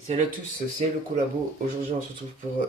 Salut à tous, c'est le collabo. Aujourd'hui, on se retrouve pour.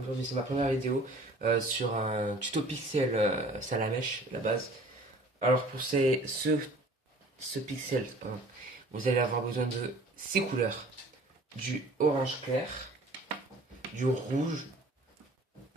Aujourd'hui, c'est ma première vidéo sur un tuto pixel Salamèche, la base. Alors, pour ce pixel, vous allez avoir besoin de 6 couleurs: du orange clair, du rouge,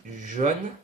du jaune,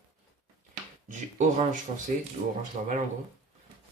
du orange foncé, du orange normal en gros,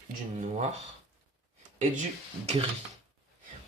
du noir et du gris.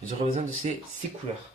Vous aurez besoin de ces 6 couleurs.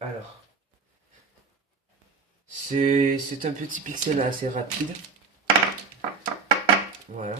Alors, c'est un petit pixel assez rapide. Voilà.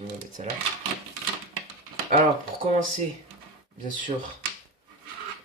On va mettre ça là. Alors, pour commencer, bien sûr,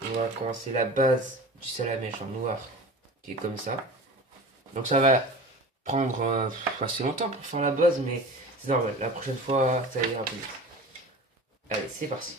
on va commencer la base du salamèche en noir, qui est comme ça. Donc, ça va prendre assez longtemps pour faire la base, mais c'est normal. La prochaine fois, ça ira plus vite. Allez, c'est parti.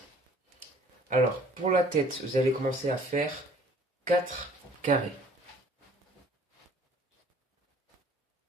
Alors, pour la tête, vous allez commencer à faire 4 carrés.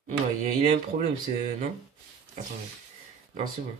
Ouais, il y a un problème, c'est. Non? Attendez. Non, c'est bon.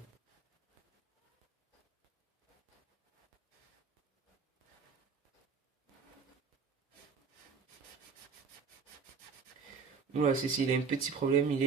Ouais, il a un petit problème, il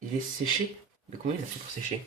est séché. Mais comment il a fait pour sécher?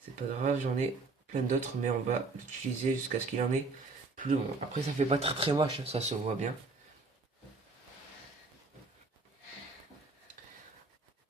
C'est pas grave, j'en ai plein d'autres, mais on va l'utiliser jusqu'à ce qu'il en ait plus long. Après, ça fait pas très très moche, ça se voit bien.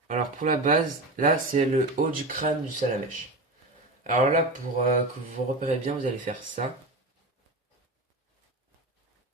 Alors pour la base, là c'est le haut du crâne du salamèche. Alors là, pour que vous repérez bien, vous allez faire ça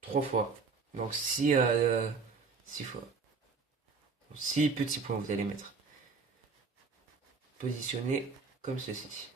3 fois. Donc 6 fois. 6 petits points vous allez mettre. Positionnés comme ceci.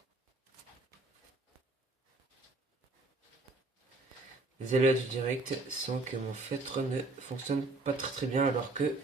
Les aléas du direct sont que mon feutre ne fonctionne pas très très bien, alors que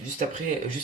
juste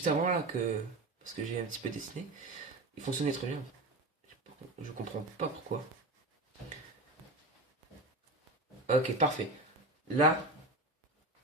avant là, parce que j'ai un petit peu dessiné, il fonctionnait très bien. Je comprends pas pourquoi. Ok, parfait. Là,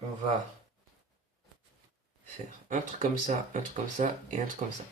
on va faire un truc comme ça, un truc comme ça et un truc comme ça.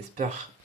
J'espère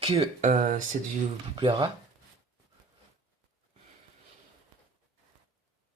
que cette vidéo vous plaira.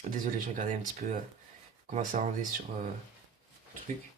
Désolé, je regardais un petit peu comment ça rendait sur le truc.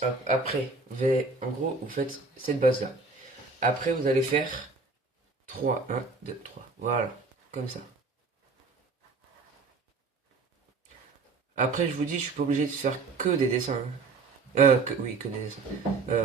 Après, en gros, vous faites cette base-là. Après, vous allez faire 3, 1, 2, 3. Voilà, comme ça. Après, je vous dis, je suis pas obligé de faire que des dessins, hein. Oui, que des dessins.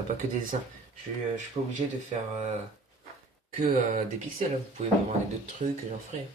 Pas que des dessins. Je suis pas obligé de faire que des pixels, hein. Vous pouvez me demander d'autres trucs, j'en ferai.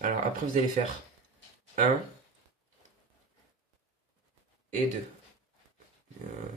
Alors, après, vous allez faire un et 2. Euh,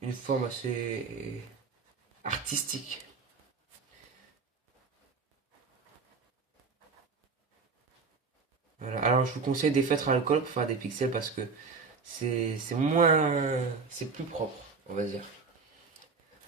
une forme assez artistique. Voilà. Alors, je vous conseille des feutres à alcool pour faire des pixels parce que c'est moins. C'est plus propre, on va dire.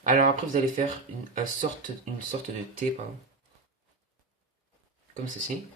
Alors, après, vous allez faire une sorte de T, pardon, comme ceci.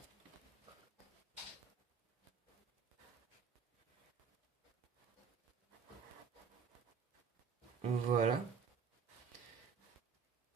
Voilà.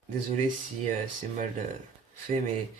Désolé si c'est mal fait, mais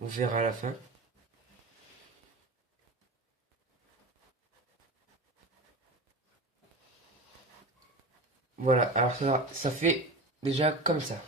on verra à la fin. Voilà, alors ça fait déjà comme ça.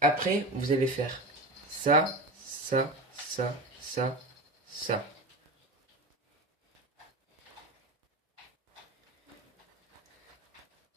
Après, vous allez faire ça, ça, ça, ça, ça.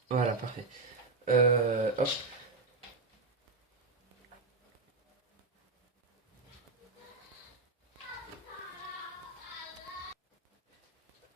Voilà, parfait. Hop.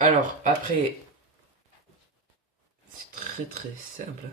Alors, après, c'est très très simple.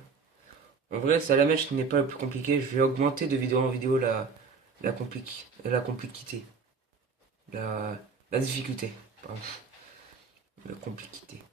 En vrai, ça la mèche qui n'est pas le plus compliqué. Je vais augmenter de vidéo en vidéo la complexité. La, la difficulté. Pardon. La complexité.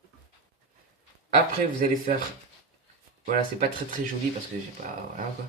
Après, vous allez faire. Voilà, c'est pas très très joli parce que j'ai pas. Voilà quoi.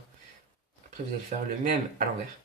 Après, vous allez faire le même à l'envers.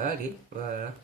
Voilà, allez, voilà.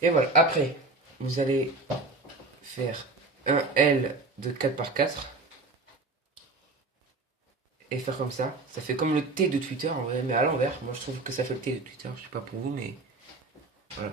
Et voilà, après, vous allez faire un L de 4 par 4 et faire comme ça. Ça fait comme le T de Twitter en vrai, mais à l'envers. Moi je trouve que ça fait le T de Twitter, je sais pas pour vous, mais voilà.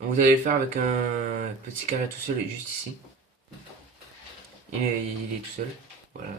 Donc vous allez le faire avec un petit carré tout seul juste ici. Il est tout seul. Voilà.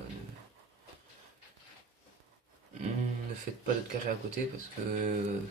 Ne faites pas de carré à côté parce que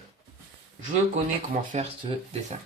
je connais comment faire ce dessin.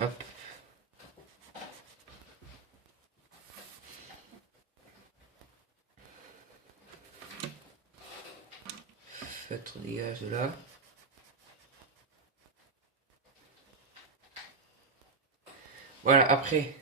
Hop. Faites dégage de là. Voilà, après,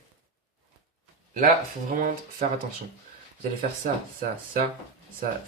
là, il faut vraiment faire attention. Vous allez faire ça, ça, ça, ça,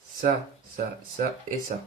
ça, ça et ça.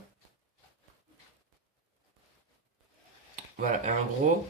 Voilà, et en gros,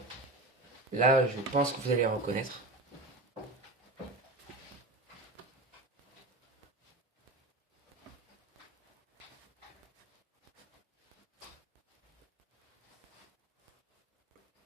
là, je pense que vous allez reconnaître.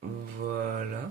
Voilà.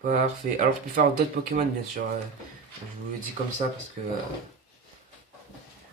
Parfait. Alors, je peux faire d'autres Pokémon, bien sûr. Je vous le dis comme ça parce que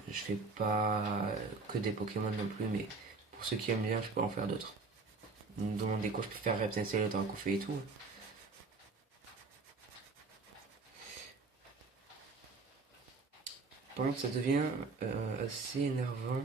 je fais pas que des Pokémon non plus, mais pour ceux qui aiment bien, je peux en faire d'autres. Vous me demandez quoi, je peux faire Reptile, Dracofeu et tout. Par contre, ça devient assez énervant.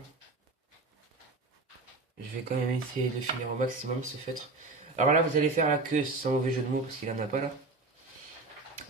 Je vais quand même essayer de finir au maximum ce feutre. Alors là, vous allez faire la queue sans mauvais jeu de mots parce qu'il en a pas là.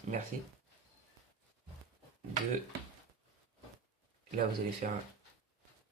Merci. Deux. Là, vous allez faire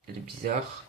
le bizarre.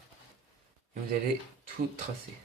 Et vous allez tout tracer.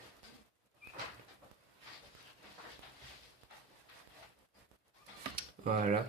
Voilà.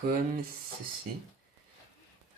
Comme ceci.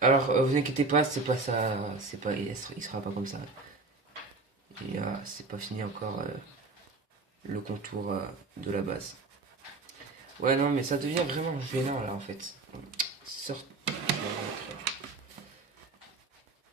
Alors, vous inquiétez pas, c'est pas ça. C'est pas, il sera pas comme ça. C'est pas fini encore le contour de la base. Ouais, non, mais ça devient vraiment gênant là en fait. Sort. De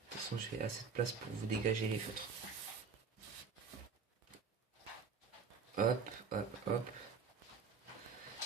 toute façon, j'ai assez de place pour vous dégager les feutres. Hop, hop, hop.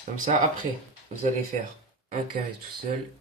Comme ça, après, vous allez faire un carré tout seul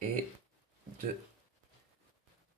et deux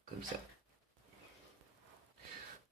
comme ça.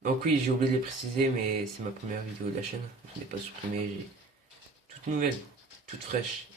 Donc oui, j'ai oublié de le préciser, mais c'est ma première vidéo de la chaîne. Je ne l'ai pas supprimée, j'ai toute nouvelle, toute fraîche.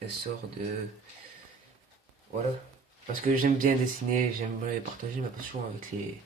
Elle sort de... Voilà. Parce que j'aime bien dessiner, j'aimerais partager ma passion avec les,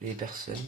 les personnes.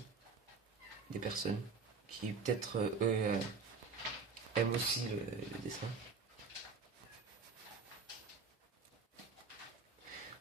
Des personnes qui peut-être, eux, aiment aussi le dessin.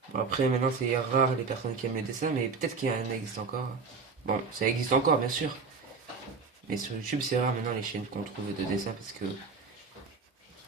Bon, après, maintenant, c'est rare les personnes qui aiment le dessin, mais peut-être qu'il y en existe encore. Bon, ça existe encore, bien sûr. Mais sur YouTube, c'est rare maintenant les chaînes qu'on trouve de dessin parce que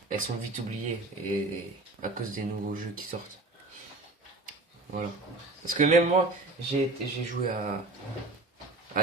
elles sont vite oubliées et à cause des nouveaux jeux qui sortent. Voilà. Parce que même moi, j'ai joué à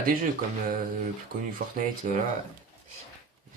des jeux comme le plus connu Fortnite, là.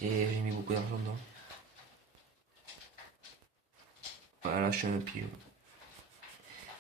J'ai mis beaucoup d'argent dedans. Voilà, je suis un pigeon.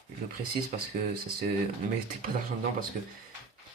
Je le précise parce que ça se. Ne mettez pas d'argent dedans parce que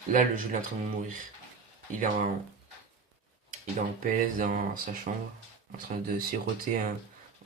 là, le jeu est en train de mourir. Il est en, il est en PS dans sa chambre, en train de siroter un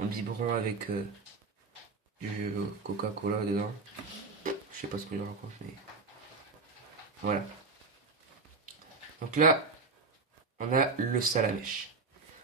biberon avec du Coca-Cola dedans. Je sais pas ce que je raconte, mais voilà. Donc là, on a le Salamèche.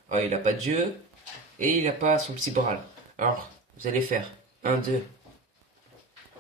Alors, il a pas de yeux et il a pas son petit bras là. Alors, vous allez faire un 2.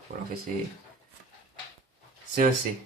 Voilà, en fait, c'est un C.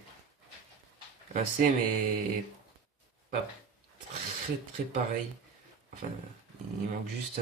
Un C, mais pas très très pareil. Enfin, il manque juste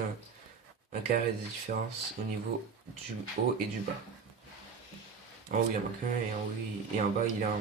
un carré de différence au niveau du haut et du bas. En haut, il en manque un, et en haut, et en bas, il en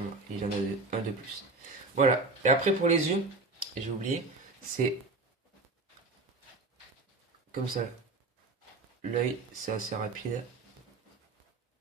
a un de plus. Voilà. Et après, pour les yeux, j'ai oublié, c'est comme ça. L'œil, c'est assez rapide.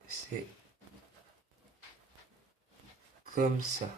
C'est comme ça.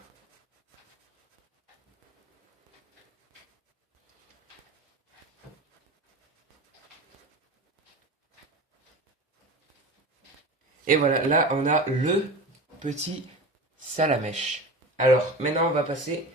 Et voilà, là, on a le petit salamèche. Alors, maintenant, on va passer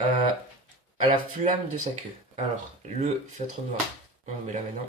euh, à la flamme de sa queue. Alors, le feutre noir, on le met là maintenant.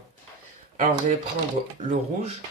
Alors, vous allez prendre le rouge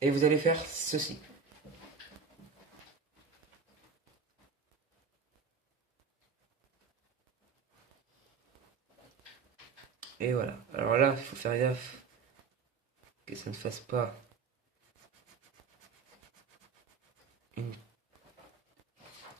et vous allez faire ceci. Et voilà. Alors là, il faut faire gaffe que ça ne fasse pas une...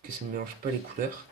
que ça ne mélange pas les couleurs.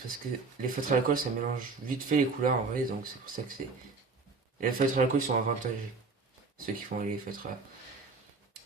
Parce que les feutres à l'alcool, ça mélange vite fait les couleurs en vrai, donc c'est pour ça que c'est... Les feutres à l'alcool, ils sont avantagés. Ceux qui font les feutres à...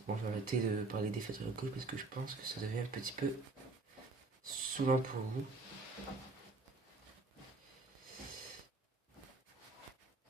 Bon, je vais arrêter de parler des feutres à l'alcool parce que je pense que ça devient un petit peu saoulant pour vous.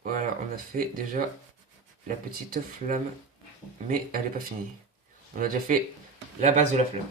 Voilà, on a fait déjà la petite flamme, mais elle n'est pas finie. On a déjà fait la base de la flamme.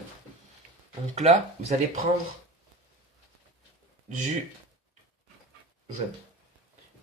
Donc là, vous allez prendre du jaune.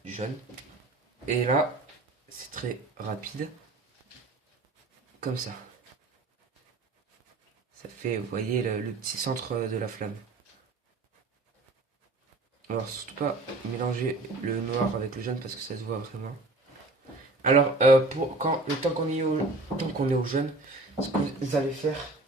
Du jaune. Et là, c'est très rapide. Comme ça. Ça fait, vous voyez, le petit centre de la flamme. Alors, surtout pas mélanger le noir avec le jaune parce que ça se voit vraiment. Alors, le temps qu'on est au jaune, ce que vous allez faire,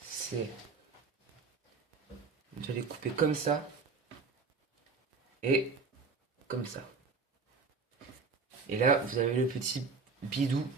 c'est... Vous allez couper comme ça. Et comme ça. Et là, vous avez le petit bidou.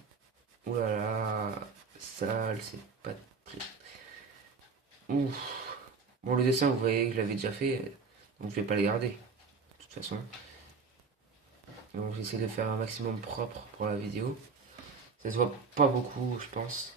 Ouh là là, sale, c'est pas très... Ouf. Bon, le dessin, vous voyez que je l'avais déjà fait, donc je vais pas le garder, de toute façon. Donc j'essaie de faire un maximum propre pour la vidéo. Ça se voit pas beaucoup, je pense.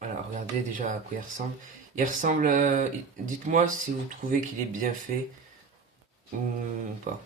Voilà, regardez déjà à quoi il ressemble. Il ressemble, dites-moi si vous trouvez qu'il est bien fait ou pas.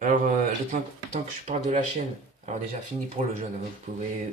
Alors, tant que je parle de la chaîne, alors déjà fini pour le jaune, hein, vous pouvez...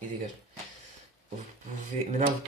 Il dégage. Vous pouvez... Maintenant, vous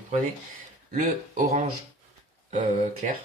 prenez le orange clair.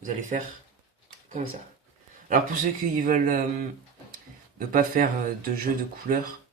Vous allez faire comme ça. Alors, pour ceux qui veulent ne pas faire de jeu de couleurs,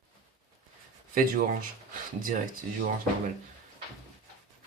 faites du orange direct, du orange normal.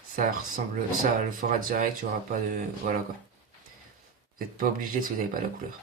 Ça le fera direct, il n'y aura pas de... Voilà quoi. Vous n'êtes pas obligé si vous n'avez pas la couleur.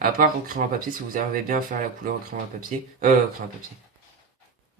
À part au crayon à papier, si vous arrivez bien à faire la couleur au crayon à papier, crayon à papier,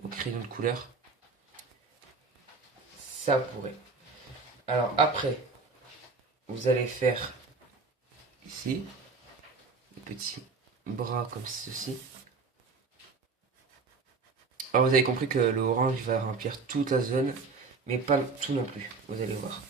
au crayon de couleur, ça pourrait. Alors après, vous allez faire ici, des petits bras comme ceci. Alors vous avez compris que le orange va remplir toute la zone, mais pas tout non plus, vous allez voir.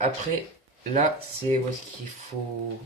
Après, là, c'est où est-ce qu'il faut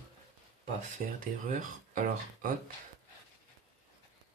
pas faire d'erreur. Alors, hop,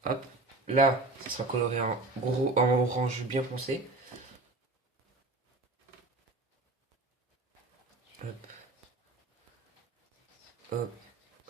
hop. Là, ça sera coloré en gros, en orange bien foncé. Hop, hop,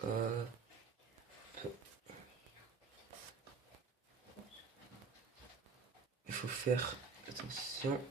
hop. Il faut faire attention.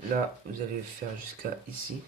Là, vous allez faire jusqu'à ici.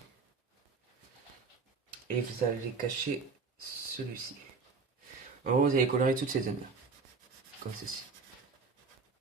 Et vous allez cacher celui-ci. En gros, vous allez colorer toutes ces zones-là. Comme ceci.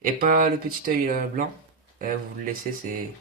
Et pas le petit œil là, blanc. Vous le laissez, c'est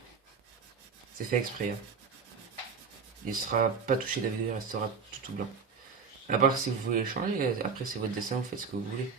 fait exprès. Hein. Il ne sera pas touché de la vidéo, il restera tout blanc. À part si vous voulez changer, après c'est votre dessin, vous faites ce que vous voulez.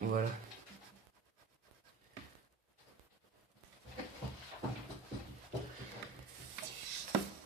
Voilà.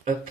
Hop.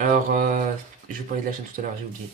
Alors, je parlais de la chaîne tout à l'heure, j'ai oublié.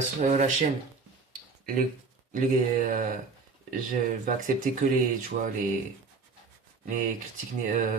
Sur la chaîne, les, je vais accepter que les, tu vois, les critiques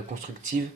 constructives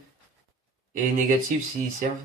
et négatives s'ils servent,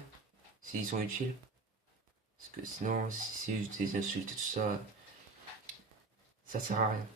s'ils sont utiles. Parce que sinon, si c'est juste des insultes et tout ça, ça sert à rien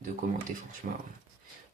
de commenter, franchement.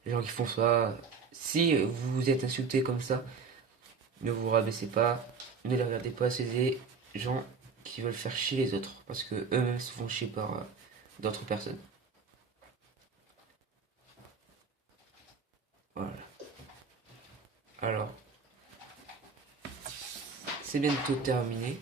Les gens qui font ça, si vous vous êtes insulté comme ça, ne vous rabaissez pas, ne les regardez pas, c'est des gens qui veulent faire chier les autres parce que eux-mêmes se font chier par d'autres personnes. Voilà. Alors, c'est bientôt terminé.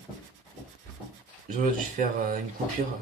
J'aurais dû faire une coupure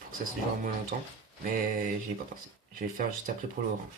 pour que ça se dure moins longtemps, mais j'y ai pas pensé. Je vais le faire juste après pour l'orange.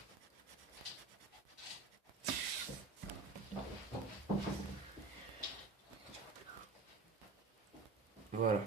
Voilà.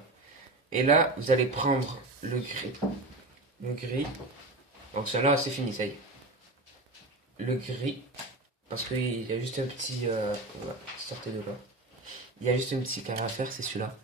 Et là, vous allez prendre le gris. Le gris. Donc ça là, c'est fini, ça y est. Le gris. Parce qu'il y a juste un petit... voilà, sortez de là. Il y a juste un petit carré à faire, c'est celui-là.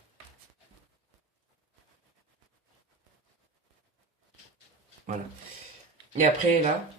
Voilà. Et après, là,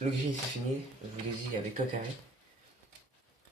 le gris, c'est fini. Je vous l'ai dit, il n'y avait qu'un carré.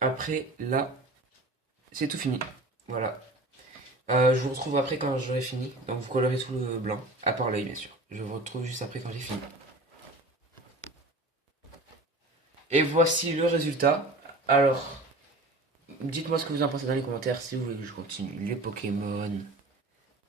Après, là, c'est tout fini. Voilà. Je vous retrouve après quand j'aurai fini. Donc vous colorez tout le blanc, à part l'œil bien sûr. Je vous retrouve juste après quand j'ai fini. Et voici le résultat. Alors, dites-moi ce que vous en pensez dans les commentaires. Si vous voulez que je continue les Pokémon,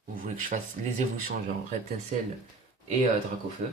ou vous voulez que je fasse les évolutions genre Reptincelle et Dracofeu.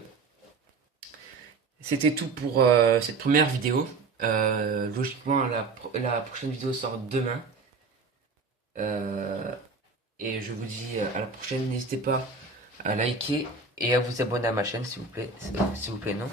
C'était tout pour cette première vidéo. Logiquement, la prochaine vidéo sort demain. Et je vous dis à la prochaine. N'hésitez pas à liker et à vous abonner à ma chaîne, s'il vous plaît. S'il vous plaît, non.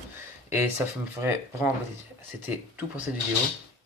Et ça me ferait vraiment plaisir. C'était tout pour cette vidéo.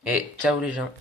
Et ciao les gens.